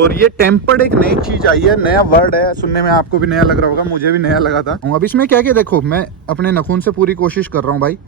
और ये टेम्पर्ड एक नई चीज आई है, नया वर्ड है, सुनने में आपको भी नया लग रहा होगा, मुझे भी नया लगा था। अब इसमें क्या क्या देखो, मैं अपने नाखून से पूरी कोशिश कर रहा हूँ भाई,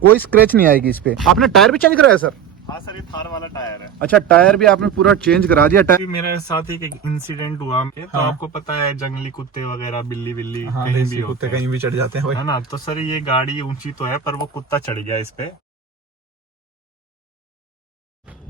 कोई स्क्रैच नहीं आएगी इस पे। आपने टायर भी चेंज कराया सर? हाँ सर, ये थार वाला टायर है। अच्छा, टायर भी आपने पूरा चेंज करा दिया? टायर मेरे साथ एक इंसिडेंट हुआ तो हाँ। आपको पता है जंगली कुत्ते वगैरह, बिल्ली बिल्ली हाँ, कहीं भी कुत्ते होते हैं, कहीं भी चढ़ जाते हैं है ना। तो सर ये गाड़ी ऊंची तो है पर वो कुत्ता चढ़ गया इस पे।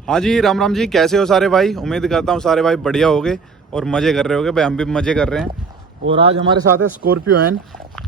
हाँ जी, राम राम जी, कैसे हो सारे भाई? उम्मीद करता हूँ सारे भाई बढ़िया होगे और मज़े कर रहे होगे। भाई हम भी मज़े कर रहे हैं। और आज हमारे साथ है स्कॉर्पियो एन,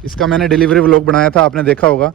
इसका मैंने डिलीवरी व्लॉग बनाया था, आपने देखा होगा।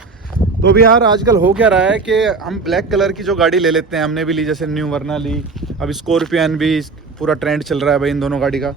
तो भी यार आजकल हो क्या रहा है कि हम ब्लैक कलर की जो गाड़ी ले लेते हैं, हमने भी ली, जैसे न्यू वर्ना ली, अब स्कॉर्पियो एन भी पूरा ट्रेंड चल रहा है भाई इन दोनों गाड़ी का।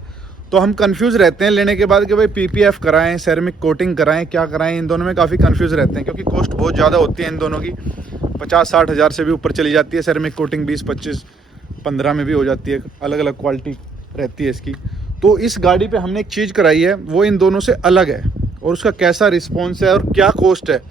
तो हम कंफ्यूज रहते हैं लेने के बाद कि भाई पीपीएफ कराएं, सेरेमिक कोटिंग कराएं, क्या कराएं। इन दोनों में काफ़ी कंफ्यूज रहते हैं क्योंकि कॉस्ट बहुत ज़्यादा होती है इन दोनों की, 50-60 हज़ार से भी ऊपर चली जाती है। सेरेमिक कोटिंग 20-25-15 में भी हो जाती है, अलग अलग क्वालिटी रहती है इसकी। तो इस गाड़ी पे हमने एक चीज़ कराई है, वो इन दोनों से अलग है, और उसका कैसा रिस्पॉन्स है और क्या कॉस्ट है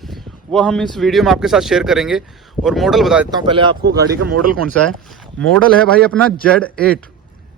वो हम इस वीडियो में आपके साथ शेयर करेंगे। और मॉडल बता देता हूँ पहले आपको, गाड़ी का मॉडल कौन सा है। मॉडल है भाई अपना Z8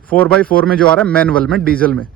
4x4 में जो आ रहा है, मैनुअल में, डीजल में।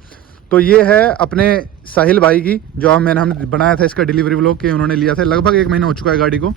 तो ये है अपने साहिल भाई की, जो हमने बनाया था इसका डिलीवरी व्लॉग के, उन्होंने लिया था। लगभग 1 महीना हो चुका है गाड़ी को।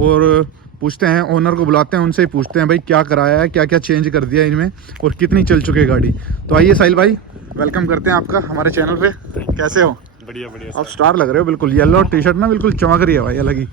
और पूछते हैं, ओनर को बुलाते हैं, उनसे ही पूछते हैं भाई क्या कराया है, क्या क्या चेंज कर दिया इनमें और कितनी चल चुकी है गाड़ी। तो आइए साहिल भाई, वेलकम करते हैं आपका हमारे चैनल पे। कैसे हो? बढ़िया बढ़िया आप स्टार लग रहे हो बिल्कुल। येलो टी शर्ट ना बिल्कुल चमक रही है भाई, अलग ही।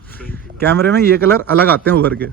कैमरे में ये कलर अलग आते हैं उभर के।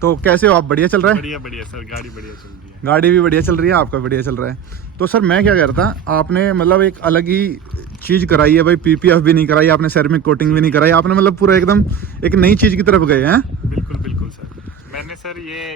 तो कैसे हो आप? बढ़िया चल रहा है? बढ़िया बढ़िया सर, गाड़ी बढ़िया चल रही है। गाड़ी भी बढ़िया चल रही है, आपका बढ़िया चल रहा है। तो सर मैं क्या कह रहा था, आपने मतलब एक अलग ही चीज़ कराई है भाई, पीपीएफ भी नहीं कराई आपने, सेरेमिक कोटिंग भी नहीं कराई आपने, मतलब पूरा एकदम एक नई चीज़ की तरफ गए हैं। बिल्कुल बिल्कुल सर, मैंने सर ये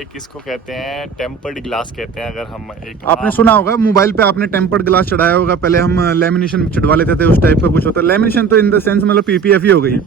एक इसको कहते हैं टेम्पर्ड ग्लास कहते हैं। अगर हम एक आपने सुना होगा मोबाइल पे, आपने टेम्पर्ड ग्लास चढ़ाया होगा। पहले हम लेमिनेशन चढ़वा लेते थे, उस टाइप का कुछ होता है। लेमिनेशन तो इन द सेंस मतलब पीपीएफ ही हो गई।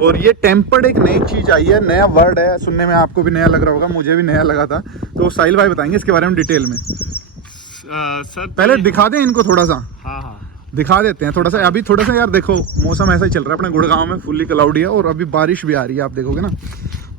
और ये टेम्पर्ड एक नई चीज़ आई है, नया वर्ड है, सुनने में आपको भी नया लग रहा होगा, मुझे भी नया लगा था। तो साहिल भाई बताएंगे इसके बारे में डिटेल में। सर पहले दिखा दें इनको थोड़ा सा, हाँ हाँ दिखा देते हैं थोड़ा सा। अभी थोड़ा सा यार देखो, मौसम ऐसा ही चल रहा है अपने गुड़गांव में, फुल्ली क्लाउडी है और अभी बारिश भी आ रही है, आप देखोगे ना।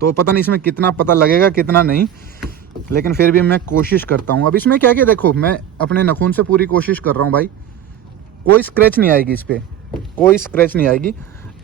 तो पता नहीं इसमें कितना पता लगेगा कितना नहीं, लेकिन फिर भी मैं कोशिश करता हूँ। अब इसमें क्या क्या देखो, मैं अपने नाखून से पूरी कोशिश कर रहा हूँ भाई, कोई स्क्रैच नहीं आएगी इस पर, कोई स्क्रैच नहीं आएगी।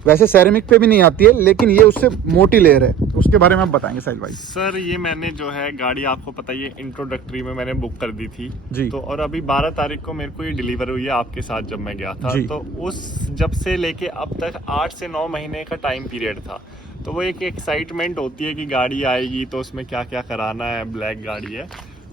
वैसे सेरेमिक पे भी नहीं आती है, लेकिन ये उससे मोटी लेयर है, उसके बारे में आप बताएंगे साहिल भाई। सर ये मैंने जो है गाड़ी, आपको पता ही है, इंट्रोडक्टरी में मैंने बुक कर दी थी जी। तो और अभी 12 तारीख को मेरे को ये डिलीवर हुई है आपके साथ जब मैं गया था। जी। तो उस जब से लेके अब तक 8 से 9 महीने का टाइम पीरियड था। तो वो एक एक्साइटमेंट होती है कि गाड़ी आएगी तो उसमें क्या क्या कराना है, ब्लैक गाड़ी है।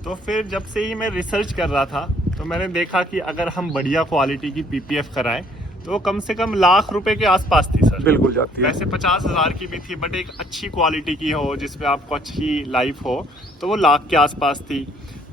तो फिर जब से ही मैं रिसर्च कर रहा था तो मैंने देखा कि अगर हम बढ़िया क्वालिटी की पीपीएफ कराएं तो वो कम से कम लाख रुपए के आसपास थी सर। बिल्कुल जाती है। वैसे 50,000 की भी थी, बट एक अच्छी क्वालिटी की हो जिसमें आपको अच्छी लाइफ हो, तो वो लाख के आसपास थी।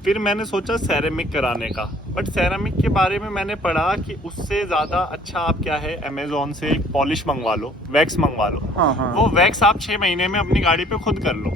फिर मैंने सोचा सेरेमिक कराने का, बट सेरेमिक के बारे में मैंने पढ़ा कि उससे ज़्यादा अच्छा आप क्या है, अमेजोन से एक पॉलिश मंगवा लो, वैक्स मंगवा लो। हाँ। वो वैक्स आप 6 महीने में अपनी गाड़ी पे खुद कर लो।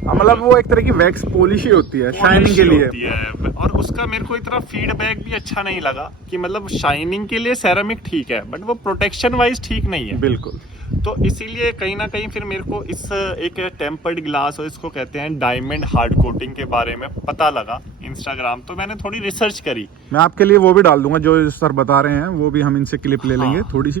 मतलब वो एक तरह की वैक्स पॉलिश ही होती है, शाइनिंग के लिए होती है। और उसका मेरे को इतना फीडबैक भी अच्छा नहीं लगा कि मतलब शाइनिंग के लिए सेरेमिक ठीक है, बट वो प्रोटेक्शन वाइज ठीक नहीं है। बिल्कुल। तो इसीलिए कहीं ना कहीं फिर मेरे को इस एक टेम्पर्ड ग्लास और इसको कहते हैं डायमंड हार्ड कोटिंग के बारे में पता लगा इंस्टाग्राम। तो मैंने थोड़ी रिसर्च करी। मैं आपके लिए वो भी डाल दूंगा जो सर बता रहे हैं, वो भी हम इनसे क्लिप ले लेंगे। हाँ। थोड़ी सी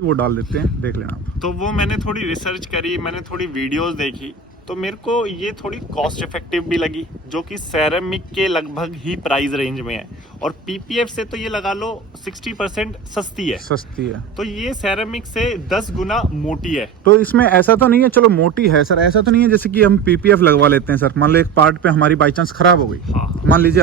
वो डाल देते हैं, देख लेना आप। तो वो मैंने थोड़ी रिसर्च करी, मैंने थोड़ी वीडियोस देखी, तो मेरे को ये थोड़ी कॉस्ट इफेक्टिव भी लगी, जो कि सेरेमिक के लगभग ही प्राइस रेंज में है। और पीपीएफ से तो ये लगा लो 60% सस्ती है। सस्ती है। तो ये सेरेमिक से 10 गुना मोटी है। तो इसमें ऐसा तो नहीं है, चलो मोटी है सर, ऐसा तो नहीं है जैसे कि हम पीपीएफ लगवा लेते हैं सर, मान लो एक पार्ट पे हमारी बाई चांस खराब हो गई। हाँ। मान लीजिए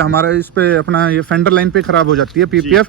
हमारा इस पे अपना ये फेंडर लाइन पे खराब हो जाती है पीपीएफ,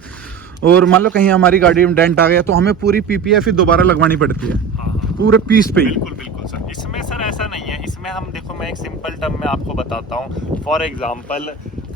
और मान लो कहीं हमारी गाड़ी में डेंट आ गया तो हमें पूरी पीपीएफ ही दोबारा लगवानी पड़ती है। हाँ। पूरे पीस पे ही। बिल्कुल बिल्कुल सर, इसमें सर ऐसा नहीं है। इसमें हम देखो, मैं एक सिंपल टर्म में आपको बताता हूँ। फॉर एग्जांपल,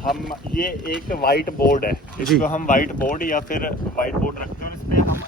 हम ये एक वाइट बोर्ड है, इसको हम वाइट बोर्ड या फिर वाइट बोर्ड रखते हैं और इस पे हम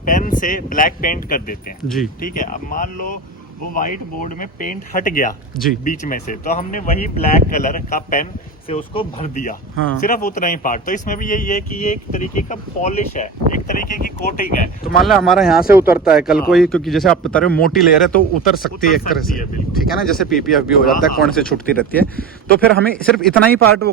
पेन से ब्लैक पेंट कर देते हैं जी। ठीक है। अब मान लो वो वाइट बोर्ड में पेंट हट गया जी। बीच में से, तो हमने वही ब्लैक कलर का पेन से उसको भर दिया, हाँ। सिर्फ उतना ही पार्ट। तो इसमें भी यही है कि ये एक तरीके का पॉलिश है, एक तरीके की कोटिंग है। तो मान लो हमारा यहाँ से उतरता है कल हाँ। कोई, क्योंकि जैसे आप बता रहे हो मोटी लेयर है तो उतर सकती है एक तरह सकती से, है, बिल्कुल। ठीक है ना, जैसे पीपीएफ भी हो जाता है, हाँ, कौन से छुटती रहती है, तो फिर हमें सिर्फ इतना ही पार्ट वो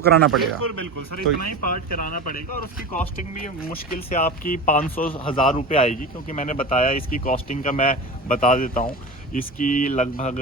कराना पड़ेगा। बिल्कुल बिल्कुल सर, तो इतना ही पार्ट कराना पड़ेगा और उसकी कॉस्टिंग भी मुश्किल से आपकी 500-1000 रुपये आएगी, क्योंकि मैंने बताया इसकी कॉस्टिंग का मैं बता देता हूँ। इसकी लगभग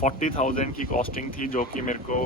40,000 की कॉस्टिंग थी, जो कि मेरे को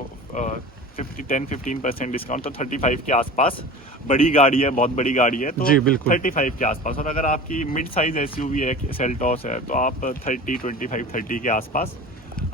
10-15% डिस्काउंट, तो 35 के आसपास। बड़ी गाड़ी है, बहुत बड़ी गाड़ी है, तो जी, बिल्कुल। 35 के आसपास। और अगर आपकी मिड साइज एसयूवी है, सेल्टॉस है, तो आप 25-30 के आसपास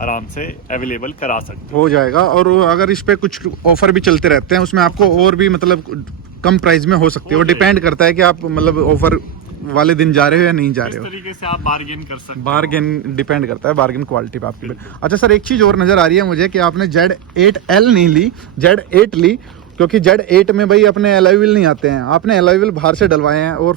आराम से अवेलेबल करा सकते हो जाएगा। और अगर इस पे कुछ ऑफर भी चलते रहते हैं, उसमें आपको और भी मतलब कम प्राइस में हो सकती है, वो डिपेंड करता है कि आप मतलब ऑफर वाले दिन जा रहे हो या नहीं जा हो। रहे इस हो, तरीके से आप बार्गेन कर सकते हो। बार्गेन डिपेंड करता है, बार्गेन क्वालिटी पे आपकी। अच्छा सर, एक चीज और नजर आ रही है मुझे कि आपने Z8L नहीं ली, Z8 ली, क्योंकि Z8 में भाई अपने एलॉय व्हील नहीं आते हैं, आपने एलॉय व्हील बाहर से डलवाए हैं और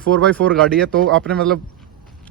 4x4 गाड़ी है, तो आपने मतलब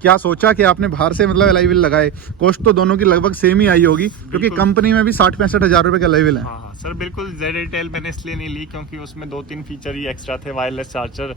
क्या सोचा कि आपने बाहर से मतलब एलॉय व्हील लगाए? कॉस्ट तो दोनों की लगभग सेम ही आई होगी, क्योंकि कंपनी में भी 60-65 हज़ार रुपए का एलॉय व्हील है। हाँ हाँ सर, बिल्कुल। Z8L मैंने इसलिए नहीं ली क्योंकि उसमें 2-3 फीचर ही एक्स्ट्रा थे, वायरलेस चार्जर,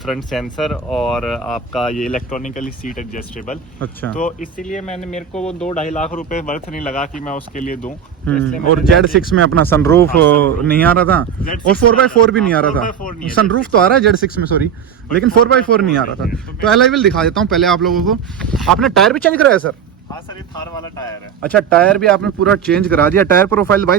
फ्रंट सेंसर और आपका ये इलेक्ट्रॉनिकली सीट एडजस्टेबल। अच्छा। तो इसीलिए मैंने, मेरे को वो 2-2.5 लाख रुपए वर्थ नहीं लगा कि मैं उसके लिए दूं। तो इसलिए और मैंने Z6 में अपना सनरूफ नहीं आ रहा था, Z6 और 4x4 भी नहीं आ रहा 4x4 नहीं था। है, सनरूफ तो आ रहा है Z6 में, सॉरी, लेकिन 4x4 नहीं आ रहा था। तो एलॉय व्हील दिखा देता हूँ पहले आप लोगों को। आपने टायर भी चेंज कराया सर? हाँ सर, ये थार वाला टायर है। अच्छा, टायर भी आपने पूरा चेंज करा दिया। टायर प्रोफाइल भाई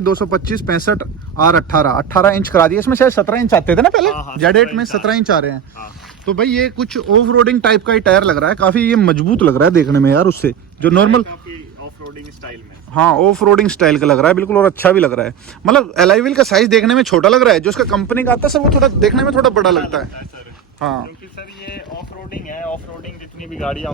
225 65 R18 इंच करा दिया। इसमें शायद 17 इंच आते थे ना पहले, हाँ, Z8 में 17 इंच आ रहे हैं। हाँ। तो भाई ये कुछ ऑफ रोडिंग टाइप का ही टायर लग रहा है, काफी ये मजबूत लग रहा है देखने में यार, उससे जो नॉर्मल, काफी ऑफ रोडिंग स्टाइल में। हाँ ऑफ रोडिंग स्टाइल का लग रहा है बिल्कुल, और अच्छा भी लग रहा है। मतलब एलॉय व्हील का साइज देखने में छोटा लग रहा है, जो उसका कंपनी का आता है सर वो थोड़ा देखने में थोड़ा बड़ा लगता है। सर, हाँ, क्योंकि सर ये ऑफ रोडिंग है, ऑफ रोडिंग जितनी भी गाड़ियां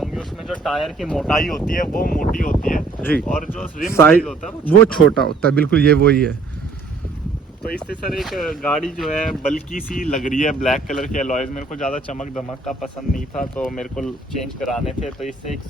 होंगी उसमें जो टायर की मोटाई होती है वो मोटी होती है जी, और जो रिम साइज साइज होता है वो छोटा होता है, बिल्कुल ये वही है। तो इससे सर एक गाड़ी जो है बल्कि सी लग रही है। ब्लैक कलर के अलॉयज मेरे को ज़्यादा चमक दमक का पसंद नहीं था, तो मेरे को चेंज कराने थे। तो इससे एक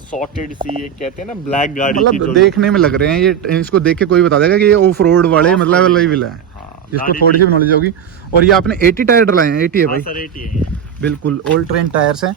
सॉर्टेड सी, एक कहते हैं ना ब्लैक गाड़ी की, मतलब जो देखने में लग रहे हैं ये, इसको देख के कोई बता देगा कि ये ऑफ रोड वाले मतलब एलॉय व्हील है, हाँ, जिसको गाड़ी थोड़ी सी नॉलेज होगी। और ये आपने 80 टायर डलाए हैं? 80 है भाई? सर 80 है। बिल्कुल ओल्ड ट्रेन टायर्स हैं।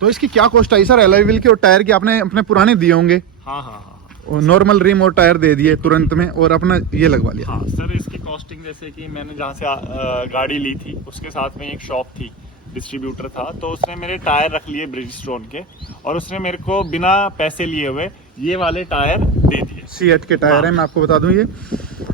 तो इसकी क्या कॉस्ट आई सर एलॉय व्हील की और टायर की? आपने अपने पुराने दिए होंगे, हाँ हाँ हाँ नॉर्मल रिम और टायर दे दिए तुरंत में, और अपना ये लगवा लिया। हाँ सर, इसकी कॉस्टिंग जैसे कि मैंने जहाँ से गाड़ी ली थी उसके साथ में एक शॉप थी, डिस्ट्रीब्यूटर था, तो उसने मेरे टायर रख लिए ब्रिजस्टोन के, और उसने मेरे को बिना पैसे लिए हुए ये वाले टायर दे दिए। C8 के टायर है, मैं आपको बता दूं ये।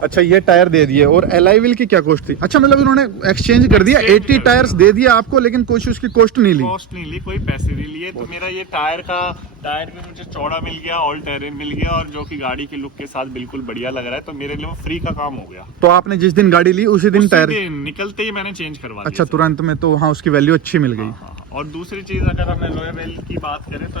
अच्छा, ये टायर दे दिए, और एलॉय व्हील की क्या कॉस्ट थी? अच्छा, मतलब इन्होंने एक्सचेंज कर दिया, 80 टायर्स दे दिया आपको, लेकिन कुछ उसकी कॉस्ट नहीं ली? कॉस्ट नहीं ली, कोई पैसे नहीं लिए। तो मेरा ये टायर भी मुझे चौड़ा मिल गया, ऑल टेरेन मिल गया, और जो कि गाड़ी के लुक के साथ बिल्कुल बढ़िया लग रहा है, तो मेरे लिए वो फ्री का काम हो गया। तो आपने जिस दिन गाड़ी ली उसी दिन टायर? निकलते ही मैंने चेंज करवा दिया। अच्छा, तुरंत में, तो हाँ उसकी वैल्यू अच्छी मिल गई। हाँ। और दूसरी चीज़, अगर हम एलॉय व्हील की बात करें तो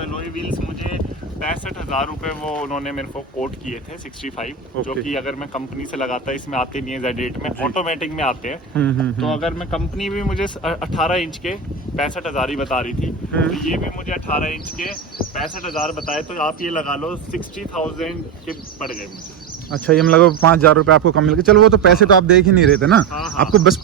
एलॉय व्हील्स मुझे 65,000 रुपये वो उन्होंने मेरे को कोट किए थे, 65, जो कि अगर मैं कंपनी से लगाता, इसमें आते नहीं है Z8 में, ऑटोमेटिक में आते हैं। तो अगर मैं कंपनी भी मुझे 18 इंच के 65,000 ही बता रही थी, तो ये भी मुझे 18 इंच के 65,000 बताए, तो आप ये लगा लो 60,000 के पड़ गए मुझे। अच्छा, ये मतलब 5,000 रुपये आपको कम मिल गए। चलो वो तो पैसे तो आप देख ही नहीं रहे थे ना, हाँ। आपको बस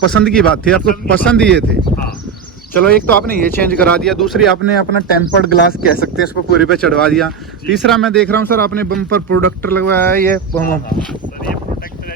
पसंद की बात थी, आपको पसंद ही ये थे। हाँ। चलो, एक तो आपने ये चेंज करा दिया, दूसरी आपने अपना टेम्पर्ड ग्लास कह सकते हैं इसको पूरे पे चढ़वा दिया, तीसरा मैं देख रहा हूँ सर आपने बम्पर प्रोटेक्टर लगवाया है, ये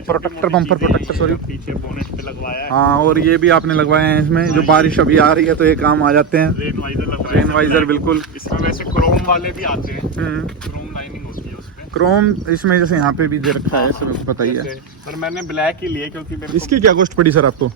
प्रोटेक्टर, बम्पर प्रोटेक्टर, सॉरी, पीछे बोनेट पे लगवाया है। हाँ, और ये भी आपने लगवाए हैं इसमें, जो बारिश अभी आ रही है तो ये काम आ जाते हैं। रेन वाइजर लगवाया है, रेन वाइजर बिल्कुल। इसमें वैसे क्रोम वाले भी आते हैं, क्रोम लाइनिंग होती है उसमें। क्रोम इसमें जैसे यहाँ पे भी दे रखा है, सब पता ही है। पर मैंने ब्लैक ही लिए क्योंकि मेरे को, इसकी क्या कॉस्ट पड़ी सर आपको?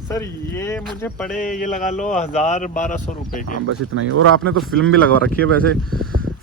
सर ये मुझे पड़े, ये लगा लो 1,000-1,200 रुपए के। हाँ, बस इतना ही। और आपने तो फिल्म भी लगवा रखी है, वैसे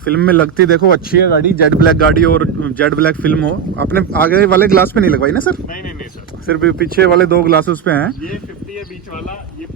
फिल्म में लगती देखो अच्छी है गाड़ी, जेड ब्लैक गाड़ी और जेड ब्लैक फिल्म हो। आपने आगे वाले ग्लास पे नहीं लगवाई ना सर? नहीं सर, सिर्फ पीछे वाले 2 ग्लासेस पे हैं। ये 50 है बीच वाला, ये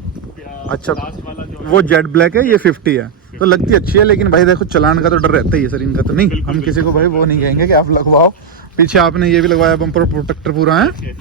अच्छा, लास्ट वाला जो वो जेड ब्लैक है, ये 50 है, तो लगती अच्छी है। लेकिन भाई देखो, चलान का तो डर रहता ही है सर इनका, तो नहीं हम किसी को भाई वो नहीं कहेंगे कि आप लगवाओ। पीछे आपने ये भी लगवाया, बम्पर प्रोटेक्टर पूरा है,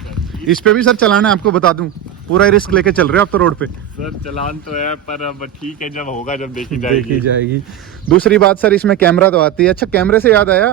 इस पे भी सर चलाना है, आपको बता दूं, पूरा रिस्क लेके चल रहे हो आप तो रोड पे। सर चलान तो है, पर अब ठीक है, जब होगा जब देखी जाएगी। दूसरी बात सर, इसमें कैमरा तो आती है। अच्छा, कैमरे से याद आया,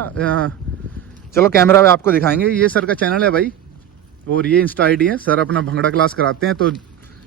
चलो कैमरा आपको दिखाएंगे, ये सर का चैनल है भाई, और ये इंस्टा आईडी है, सर अपना भंगड़ा क्लास कराते हैं, तो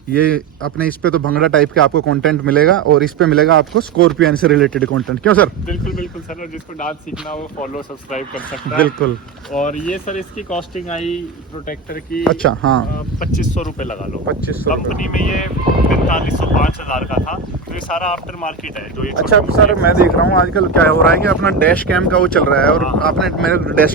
ये अपने इस पे तो भंगड़ा टाइप का आपको कंटेंट मिलेगा और इस पे मिलेगा आपको स्कॉर्पियो से रिलेटेड कंटेंट। क्यों सर? बिल्कुल बिल्कुल सर, जिसको डांस सीखना हो वो फॉलो सब्सक्राइब कर सकता है। बिल्कुल। और ये सर इसकी कॉस्टिंग आई प्रोटेक्टर की, अच्छा हाँ, 2500 रुपये लगा लो। 2500 कंपनी में ये 4500 5000 का था, तो ये सारा आफ्टर मार्केट है जो ये। अच्छा सर, मैं देख रहा हूँ आजकल क्या हो रहा है कि अपना डैश कैम का वो चल रहा है, और आपने मेरे डैश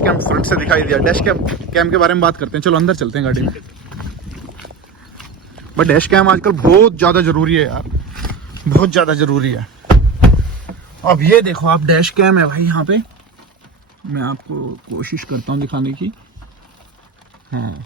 कैम फ्रंट से दिखाई दिया। डैश कैम के बारे में बात करते हैं, चलो अंदर चलते हैं गाड़ी में। बट डैश कैम आजकल बहुत ज़्यादा ज़रूरी है यार, बहुत ज़्यादा ज़रूरी है। अब ये देखो आप, डैश कैम है भाई यहाँ पे, मैं आपको कोशिश करता हूँ दिखाने की। हाँ,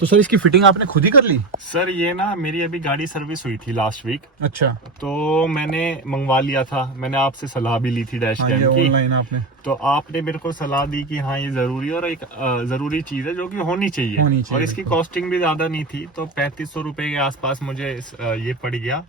तो सर इसकी फिटिंग आपने खुद ही कर ली? सर ये ना मेरी अभी गाड़ी सर्विस हुई थी लास्ट वीक, अच्छा, तो मैंने मंगवा लिया था। मैंने आपसे सलाह भी ली थी डैश कैम की, ऑनलाइन आपने, तो आपने मेरे को सलाह दी कि हाँ ये जरूरी है और एक जरूरी चीज है जो कि होनी चाहिए। और इसकी कॉस्टिंग भी ज्यादा नहीं थी, तो 3500 रुपए के आसपास मुझे ये पड़ गया।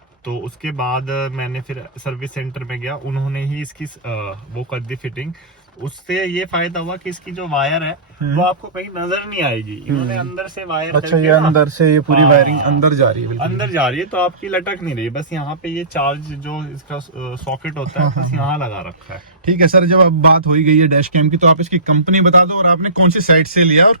तो उसके बाद मैंने फिर सर्विस सेंटर में गया, उन्होंने ही इसकी वो कर दी फिटिंग। उससे ये फायदा हुआ कि इसकी जो वायर है वो आपको कहीं नजर नहीं आएगी। इन्होंने अंदर से वायर, अच्छा ये अंदर से ये पूरी वायरिंग अंदर जा रही है, अंदर जा रही है, तो आपकी लटक नहीं रही। बस यहाँ पे ये चार्ज जो इसका सॉकेट होता है बस यहाँ लगा रखा है। ठीक है सर, जब अब बात हो ही गई है डैश कैम की, तो आप इसकी कंपनी बता दो और आपने कौन सी साइट से लिया और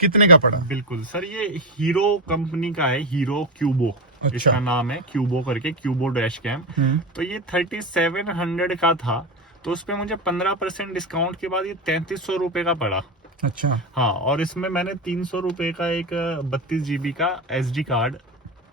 कितने का पड़ा? बिल्कुल सर, ये हीरो कंपनी का है, हीरो क्यूबो। अच्छा। इसका नाम है क्यूबो करके, क्यूबो डैश कैम। तो ये 3700 का था, तो उस पे मुझे 15% डिस्काउंट के बाद ये 3300 रुपए का पड़ा। अच्छा हाँ, और इसमें मैंने 300 रुपए का एक 32 GB का SD कार्ड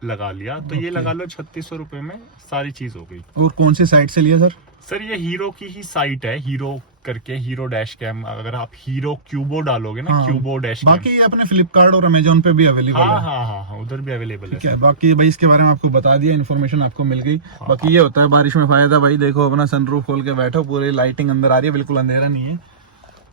लगा लिया, तो ये लगा लो 3600 रुपए में सारी चीज हो गई। और कौन सी साइट से लिया सर? सर ये हीरो की ही साइट है, हीरो करके, हीरो डैश कैम। अगर आप हीरो क्यूबो डालोगे ना, क्यूबो डैश कैम, बाकी ये अपने फ्लिपकार्ट और अमेजोन पे भी अवेलेबल है। हाँ, उधर भी अवेलेबल है। ठीक है, बाकी भाई इसके बारे में आपको बता दिया, इन्फॉर्मेशन आपको मिल गई। बाकी ये होता है बारिश में फायदा भाई, देखो अपना सनरूफ खोल के बैठो, पूरी लाइटिंग अंदर आ रही है, बिल्कुल अंधेरा नहीं है,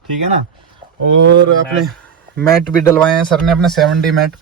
ठीक है ना। और अपने मैट भी डलवाए हैं सर ने अपने 7D मैट,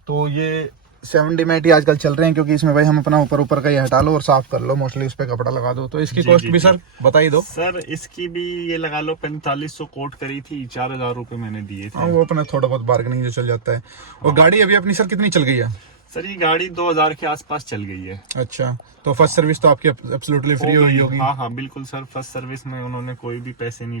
तो ये 7D मैट ही आजकल चल रहे हैं, क्योंकि इसमें भाई हम अपना ऊपर का ये हटा लो और साफ कर लो, मोस्टली उस पर कपड़ा लगा दो। तो इसकी कॉस्ट भी सर बता ही दो। सर इसकी भी ये लगा लो 4500 कोट करी थी, 4000 रुपए मैंने दिए थे। वो अपना थोड़ा बहुत बार्गेनिंग जो चल जाता है। और गाड़ी अभी अपनी सर कितनी चल गई है? सर ये गाड़ी 2000 के आसपास चल गई है। अच्छा, तो फर्स्ट सर्विस तो आपकी एब्सोल्युटली फ्री हुई होगी? हाँ बिल्कुल सर, फर्स्ट सर्विस में उन्होंने कोई भी पैसे नहीं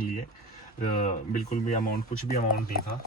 लिए, बिल्कुल भी अमाउंट, कुछ भी अमाउंट नहीं था।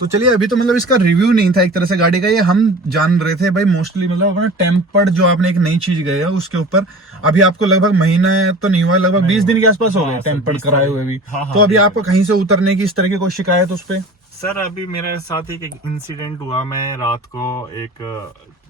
तो चलिए, अभी तो मतलब इसका रिव्यू नहीं था एक तरह से गाड़ी का, ये हम जान रहे थे भाई मोस्टली, मतलब अपना टेम्पर्ड जो आपने एक नई चीज गई है उसके ऊपर अभी आपको लगभग महीना तो नहीं हुआ, लगभग 20 दिन के आसपास हो गए टेम्पर्ड कराए हुए भी। तो अभी आपको कहीं से उतरने की इस तरह की कोई शिकायत उस पे? सर अभी मेरे साथ एक इंसिडेंट हुआ, मैं रात को एक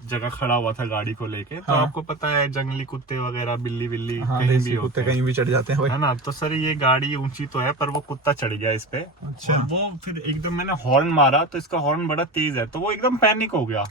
जगह खड़ा हुआ था गाड़ी को लेके, तो आपको पता है जंगली कुत्ते वगैरह, बिल्ली कहीं भी होते हैं, कहीं भी चढ़ जाते हैं, है ना। तो सर ये गाड़ी ऊंची तो है, पर वो कुत्ता चढ़ गया इस पे। अच्छा। और वो फिर एकदम मैंने हॉर्न मारा, तो इसका हॉर्न बड़ा तेज है, तो वो एकदम पैनिक हो गया,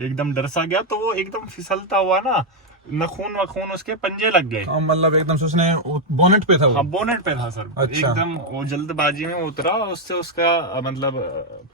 एकदम डर सा गया, तो वो एकदम फिसलता हुआ ना, नखून वखून उसके पंजे लग गए। मतलब एकदम से उसने बोनेट पे था वो? हाँ बोनेट पे था सर। अच्छा। एकदम वो जल्दबाजी में उतरा, उससे उसका मतलब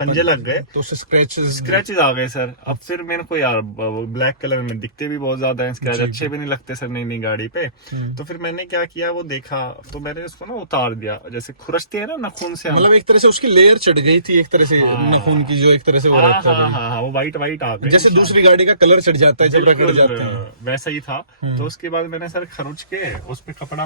पंजे लग गए, तो उससे स्क्रैचेस आ गए सर। अब फिर मेरे को यार ब्लैक कलर में दिखते भी बहुत ज्यादा हैं स्क्रैच, अच्छे भी नहीं लगते सर नई गाड़ी पे। तो फिर मैंने क्या किया, वो देखा तो मैंने उसको ना उतार दिया, जैसे खुरचते हैं ना नखून से, मतलब एक तरह से उसकी लेयर चढ़ गई थी एक तरह से नखून की, जो एक तरह से वो रहता है। हाँ, वो वाइट आ गई, जैसे दूसरी गाड़ी का कलर चढ़ जाता है जब रगड़ जाते हैं, वैसा ही था। तो उसके बाद मैंने सर खरुच के उस पे कपड़ा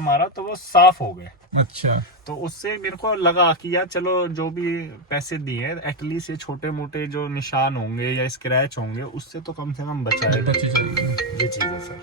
मारा, तो वो साफ हो गए। अच्छा, तो उससे मेरे को लगा कि यार चलो जो भी पैसे दिए एटलीस्ट ये छोटे मोटे जो निशान होंगे या स्क्रैच होंगे उससे तो कम से कम बचाए, ये चीज है सर।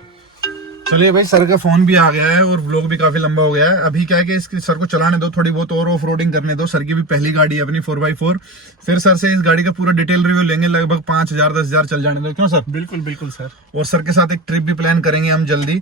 चलिए भाई, सर का फोन भी आ गया है और व्लॉग भी काफी लंबा हो गया है। अभी क्या है कि इसकी सर को चलाने दो, थोड़ी बहुत और ऑफ रोडिंग करने दो। सर की भी पहली गाड़ी है अपनी 4x4, फिर सर से इस गाड़ी का पूरा डिटेल रिव्यू लेंगे, लगभग 5000-10,000 चल जाने दो। क्यों सर? बिल्कुल सर। और सर के साथ एक ट्रिप भी प्लान करेंगे हम जल्दी,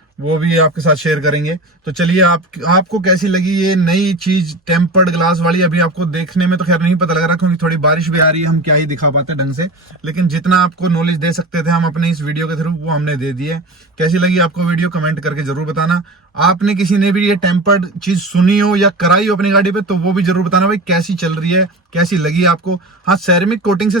वो भी आपके साथ शेयर करेंगे। तो चलिए, आपको कैसी लगी ये नई चीज टेम्पर्ड ग्लास वाली? अभी आपको देखने में तो खैर नहीं पता लग रहा, क्योंकि थोड़ी बारिश भी आ रही है, हम क्या ही दिखा पाते ढंग से, लेकिन जितना आपको नॉलेज दे सकते थे हम अपने इस वीडियो के थ्रू, वो हमने दे दी है। कैसी लगी आपको वीडियो कमेंट करके जरूर बताना। आपने किसी ने भी ये टेम्पर्ड चीज सुनी हो या कराई हो अपनी गाड़ी पे, तो वो भी जरूर बताना भाई कैसी चल रही है, कैसी लगी आपको। हाँ, सेरेमिक कोटिंग से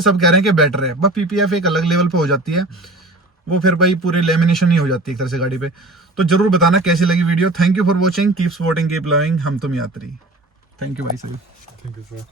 सब कह रहे हैं कि बेटर है, बस पीपीएफ एक अलग लेवल पे हो जाती है, वो फिर भाई पूरी लेमिनेशन ही हो जाती है एक तरह से गाड़ी पे। तो जरूर बताना कैसी लगी video. Thank you for watching, keep supporting, keep loving, हम तुम यात्री। थैंक यू भाई सर। Thank you sir.